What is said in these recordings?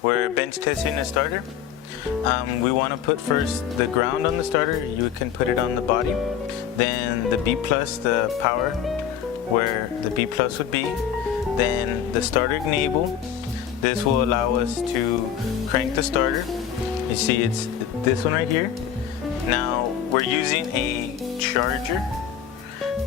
We're bench testing a starter. We want to put first the ground on the starter. You can put it on the body. Then the B+, the power, where the B+ would be. Then the starter enable. This will allow us to crank the starter. You see it's this one right here. Now we're using a charger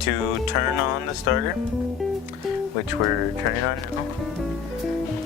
to turn on the starter, which we're turning on now.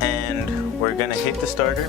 And we're gonna hit the starter.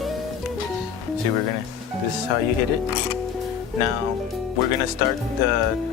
See, this is how you hit it. Now we're gonna start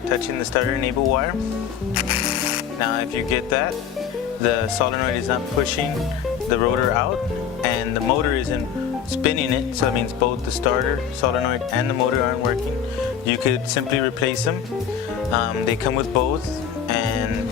touching the starter enable wire. Now if you get that, the solenoid is not pushing the rotor out and the motor isn't spinning it, so it means both the starter solenoid and the motor aren't working. You could simply replace them. They come with both, and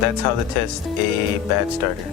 that's how to test a bad starter.